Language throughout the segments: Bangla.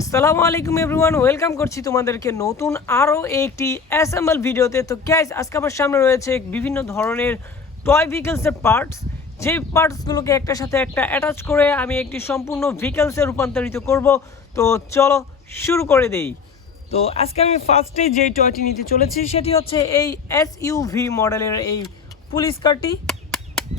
আসসালামু আলাইকুম এভরিওয়ান, ওয়েলকাম করছি তোমাদেরকে নতুন আরও একটি অ্যাসেম্বল ভিডিওতে। তো গাইস, আজকে আমার সামনে রয়েছে বিভিন্ন ধরনের টয় ভেহিকলসের পার্টস, যেই পার্টসগুলোকে একটার সাথে একটা অ্যাটাচ করে আমি একটি সম্পূর্ণ ভেহিকলসে রূপান্তরিত করব। তো চলো শুরু করে দেই। তো আজকে আমি ফার্স্টেই যেই টয়টি নিতে চলেছি সেটি হচ্ছে এই এসইউভি মডেলের এই পুলিশ কারটি।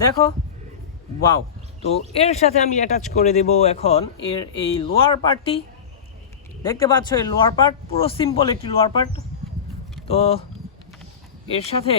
দেখো, ওয়াও! তো এর সাথে আমি অ্যাটাচ করে দেব এখন এর এই লোয়ার পার্টটি। দেখতে পাচ্ছ এই লোয়ার পার্ট পুরো সিম্পল একটি লোয়ার পার্ট। তো এর সাথে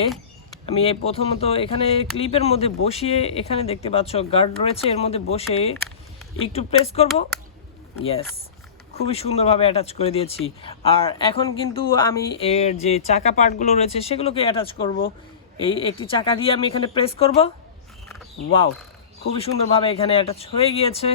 আমি এই প্রথমত এখানে ক্লিপের মধ্যে বসিয়ে, এখানে দেখতে পাচ্ছ গার্ড রয়েছে, এর মধ্যে বসে একটু প্রেস করব। ইয়েস, খুবই সুন্দরভাবে অ্যাটাচ করে দিয়েছি। আর এখন কিন্তু আমি এর যে চাকা পার্টগুলো রয়েছে সেগুলোকে অ্যাটাচ করব। এই একটি চাকা দিয়ে আমি এখানে প্রেস করব। ওয়াও, খুবই সুন্দরভাবে এখানে অ্যাটাচ হয়ে গিয়েছে।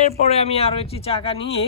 এরপরে আমি আরও একটি চাকা নিয়ে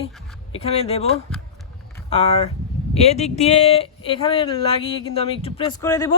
এখানে দেব, আর এদিক দিয়ে এখানে লাগিয়ে কিন্তু আমি একটু প্রেস করে দেব,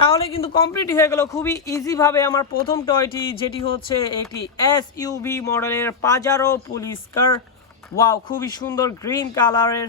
তাহলে কিন্তু কমপ্লিট হয়ে গেল খুবই ইজিভাবে আমার প্রথম টয়টি, যেটি হচ্ছে একটি এসইউভি মডেলের পাজারো পুলিশ কার। ওয়াও, খুবই সুন্দর গ্রিন কালারের,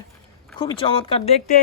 খুবই চমৎকার দেখতে।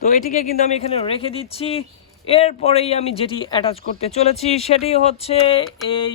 তো এটিকে কিন্তু আমি এখানে রেখে দিচ্ছি। এরপরেই আমি যেটি অ্যাটাচ করতে চলেছি সেটি হচ্ছে এই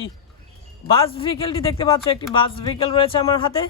বাস ভেহিকেলটি। দেখতে পাচ্ছ একটি বাস ভেহিকেল রয়েছে আমার হাতে।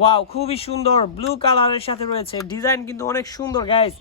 ওয়াও, খুবই সুন্দর ব্লু কালারের সাথে রয়েছে, ডিজাইন কিন্তু অনেক সুন্দর গাইস।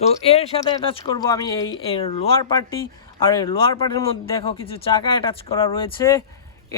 তো এর সাথে অ্যাটাচ করব আমি এর লোয়ার পার্টটি। আর এর লোয়ার পার্টের মধ্যে দেখো কিছু চাকা অ্যাটাচ করা রয়েছে।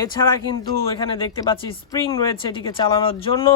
এছাড়া কিন্তু এখানে দেখতে পাচ্ছি স্প্রিং রয়েছে এটিকে চালানোর জন্য।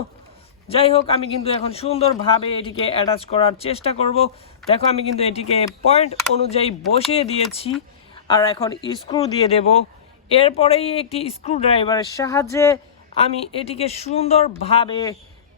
যাই হোক, আমি কিন্তু এখন সুন্দরভাবে এটিকে অ্যাটাচ করার চেষ্টা করব। দেখো, আমি কিন্তু এটিকে পয়েন্ট অনুযায়ী বসিয়ে দিয়েছি, আর এখন স্ক্রু দিয়ে দেব। এরপরেই একটি স্ক্রু ড্রাইভারের সাহায্যে আমি এটিকে সুন্দরভাবে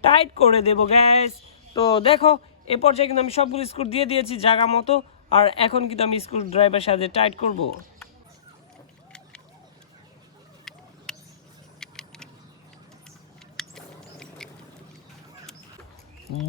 টাইট করে দেব গ্যাস। তো দেখো, এ পর্যায়ে কিন্তু আমি সবগুলো স্ক্রু দিয়ে দিয়েছি জায়গা মতো, আর এখন কিন্তু আমি স্ক্রু ড্রাইভারের সাহায্যে টাইট করব।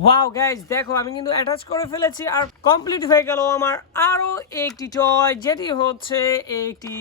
ওয়াও গাইস, দেখো আমি কিন্তু অ্যাটাচ করে ফেলেছি, আর কমপ্লিট হয়ে গেল আমার আরও একটি টয়, যেটি হচ্ছে একটি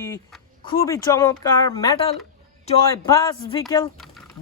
খুবই চমৎকার মেটাল টয় বাস ভেহিকেল।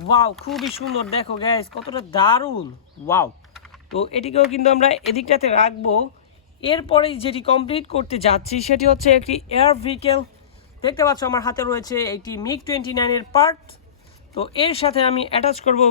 ওয়াও, খুবই সুন্দর, দেখো গাইস কতটা দারুণ। ওয়াও! তো এটিকেও কিন্তু আমরা এদিকটাতে রাখবো। এরপরে যেটি কমপ্লিট করতে যাচ্ছি সেটি হচ্ছে একটি এয়ার ভেহিকেল। দেখতে পাচ্ছ আমার হাতে রয়েছে একটি MiG-29-এর পার্ট। তো এর সাথে আমি অ্যাটাচ করব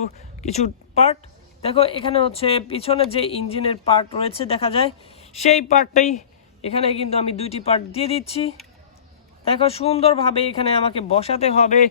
কিছু পার্ট। দেখো, এখানে হচ্ছে পিছনে যে ইঞ্জিনের পার্ট রয়েছে দেখা যায়, সেই পার্টটাই এখানে কিন্তু আমি দুইটি পার্ট দিয়ে দিচ্ছি। দেখো, সুন্দরভাবে এখানে আমাকে বসাতে হবে।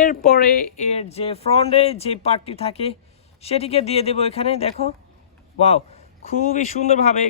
এরপরে এর যে ফ্রন্টে যে পার্টটি থাকে সেটিকে দিয়ে দেবো এখানে। দেখো, ওয়াও, খুবই সুন্দরভাবে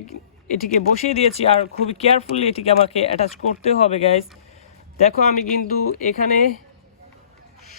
এটিকে বসিয়ে দিয়েছি, আর খুবই কেয়ারফুলি এটিকে আমাকে অ্যাটাচ করতে হবে গাইস। দেখো, আমি কিন্তু এখানে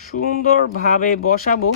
সুন্দরভাবে বসাবো।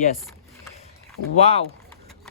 ইয়েস, ওয়াও,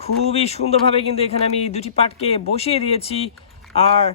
খুবই সুন্দরভাবে কিন্তু এখানে আমি দুটি পার্টকে বসিয়ে দিয়েছি। আর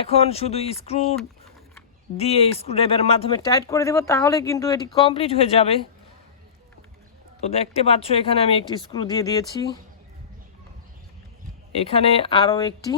এখন শুধু স্ক্রু দিয়ে স্ক্রুড্রাইভারের মাধ্যমে টাইট করে দেব, তাহলে কিন্তু এটি কমপ্লিট হয়ে যাবে। তো দেখতে পাচ্ছ এখানে আমি একটি স্ক্রু দিয়ে দিয়েছি, এখানে আরও একটি,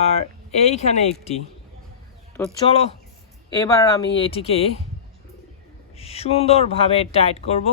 আর এইখানে একটি। তো চলো, এবার আমি এটিকে সুন্দরভাবে টাইট করব।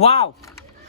ওয়াও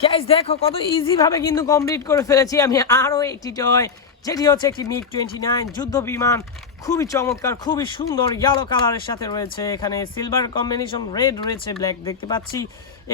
গাইস, দেখো কত ইজিভাবে কিন্তু কমপ্লিট করে ফেলেছি আমি আরও একটি টয়, যেটি হচ্ছে একটি MiG-29 যুদ্ধ বিমান। খুবই চমৎকার, খুবই সুন্দর, ইয়েলো কালারের সাথে রয়েছে, এখানে সিলভার কম্বিনেশন, রেড রয়েছে, ব্ল্যাক দেখতে পাচ্ছি,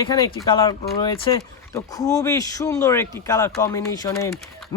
এখানে একটি কালার রয়েছে। তো খুবই সুন্দর একটি কালার কম্বিনেশনে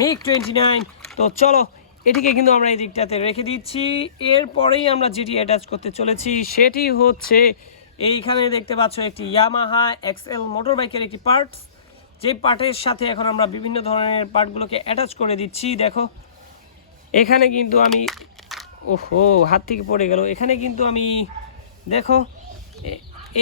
MiG-29। তো চলো, এটিকে কিন্তু আমরা এই দিকটাতে রেখে দিচ্ছি। এরপরেই আমরা যেটি অ্যাটাচ করতে চলেছি সেটি হচ্ছে এইখানে দেখতে পাচ্ছ একটি ইয়ামাহা এক্সএল মোটরবাইকের একটি পার্টস, যে পার্টের সাথে এখন আমরা বিভিন্ন ধরনের পার্টগুলোকে অ্যাটাচ করে দিচ্ছি। দেখো, এখানে কিন্তু আমি, ওহো, হাত থেকে পড়ে গেল, এখানে কিন্তু আমি দেখো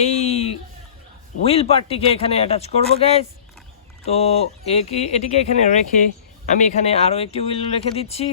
এই হুইল পার্টটিকে এখানে অ্যাটাচ করব গ্যাস। তো এটিকে এখানে রেখে আমি এখানে আরও একটি হুইল রেখে দিচ্ছি।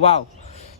ওয়াও!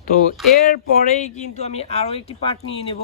তো এরপরেই কিন্তু আমি আরও একটি পার্ট নিয়ে নেব,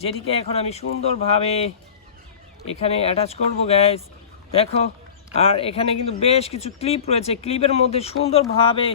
যেটিকে এখন আমি সুন্দরভাবে এখানে অ্যাটাচ করব গ্যাস। দেখো, আর এখানে কিন্তু বেশ কিছু ক্লিপ রয়েছে, ক্লিপের মধ্যে সুন্দরভাবে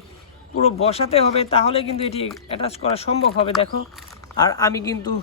পুরো বসাতে হবে, তাহলে কিন্তু এটি অ্যাটাচ করা সম্ভব হবে। দেখো, আর আমি কিন্তু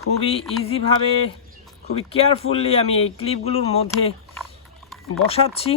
খুবই ইজিভাবে খুবই কেয়ারফুললি আমি এই ক্লিপগুলোর মধ্যে বসাচ্ছি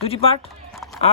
দুটি পার্ট।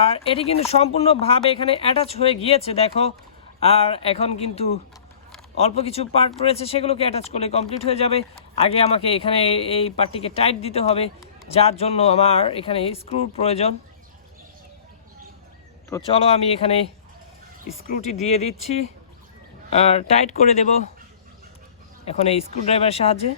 আর এটি কিন্তু সম্পূর্ণভাবে এখানে অ্যাটাচ হয়ে গিয়েছে দেখো। আর এখন কিন্তু অল্প কিছু পার্ট রয়েছে, সেগুলোকে অ্যাটাচ করলে কমপ্লিট হয়ে যাবে। আগে আমাকে এখানে এই পার্টটিকে টাইট দিতে হবে, যার জন্য আমার এখানে স্ক্রুর প্রয়োজন। তো চলো আমি এখানে স্ক্রুটি দিয়ে দিচ্ছি আর টাইট করে দেব এখন এই স্ক্রু ড্রাইভারের সাহায্যে।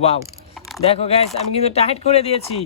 ওয়াও, দেখো গাইস, আমি কিন্তু টাইট করে দিয়েছি।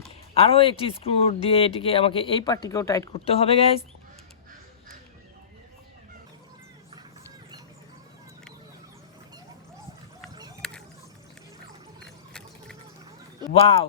আরও একটি স্ক্রু দিয়ে এটিকে আমাকে এই পার্টটিকেও টাইট করতে হবে গাইস। ওয়াও,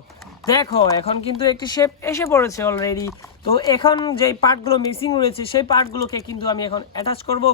দেখো এখন কিন্তু একটি শেপ এসে পড়েছে অলরেডি। তো এখন যে পার্টগুলো মিসিং রয়েছে সেই পার্টগুলোকে কিন্তু আমি এখন অ্যাটাচ করব,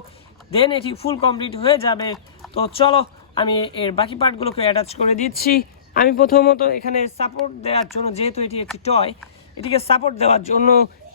দেন এটি ফুল কমপ্লিট হয়ে যাবে। তো চলো আমি এর বাকি পার্টগুলোকে অ্যাটাচ করে দিচ্ছি। আমি প্রথমত এখানে সাপোর্ট দেওয়ার জন্য, যেহেতু এটি একটি টয়, এটিকে সাপোর্ট দেওয়ার জন্য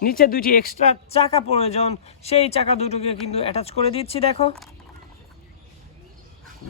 নিচে দুইটি এক্সট্রা চাকা প্রয়োজন, সেই চাকা দুটোকে কিন্তু অ্যাটাচ করে দিচ্ছি। দেখো,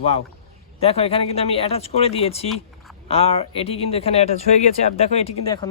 ওয়াও, দেখো এখানে কিন্তু আমি অ্যাটাচ করে দিয়েছি আর এটি কিন্তু এখানে অ্যাটাচ হয়ে গেছে। আর দেখো এটি কিন্তু এখন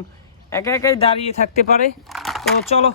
একা একাই দাঁড়িয়ে থাকতে পারে। তো চলো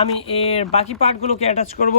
আমি এর বাকি পার্টগুলোকে অ্যাটাচ করব।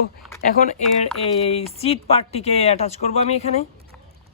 এখন এর এই সিট পার্টটিকে অ্যাটাচ করব আমি এখানে।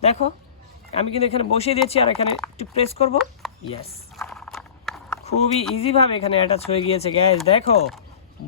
দেখো আমি কিন্তু এখানে বসিয়ে দিয়েছি আর এখানে একটু প্রেস করব। ইয়েস, খুবই ইজিভাবে এখানে অ্যাটাচ হয়ে গিয়েছে গ্যাস, দেখো।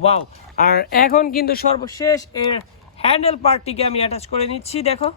ওয়াও, আর এখন কিন্তু সর্বশেষ এর হ্যান্ডেল পার্টটিকে আমি অ্যাটাচ করে নিচ্ছি। দেখো,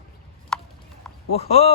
ওহো,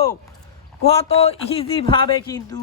কত ইজিভাবে কিন্তু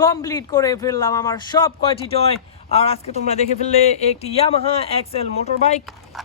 কমপ্লিট করে ফেললাম আমার সব কয়টি টয়। আর আজকে তোমরা দেখে ফেললে একটি ইয়ামাহা এক্সএল মোটর বাইক,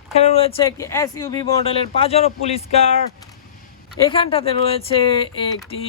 এখানে রয়েছে একটি এসইউভি মডেলের পাজারো পুলিশ কার, এখানটাতে রয়েছে একটি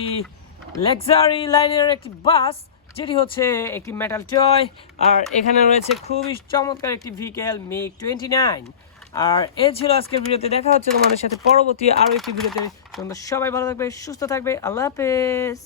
লাক্সারি লাইনের একটি বাস, যেটি হচ্ছে একটি মেটাল টয়, আর এখানে রয়েছে খুবই চমৎকার একটি ভেহিকেল MiG-29। আর এই ছিল আজকের ভিডিওতে। দেখা হচ্ছে তোমাদের সাথে পরবর্তী আরও একটি ভিডিওতে। তোমরা সবাই ভালো থাকবে, সুস্থ থাকবে, আল্লাহ হাফেজ।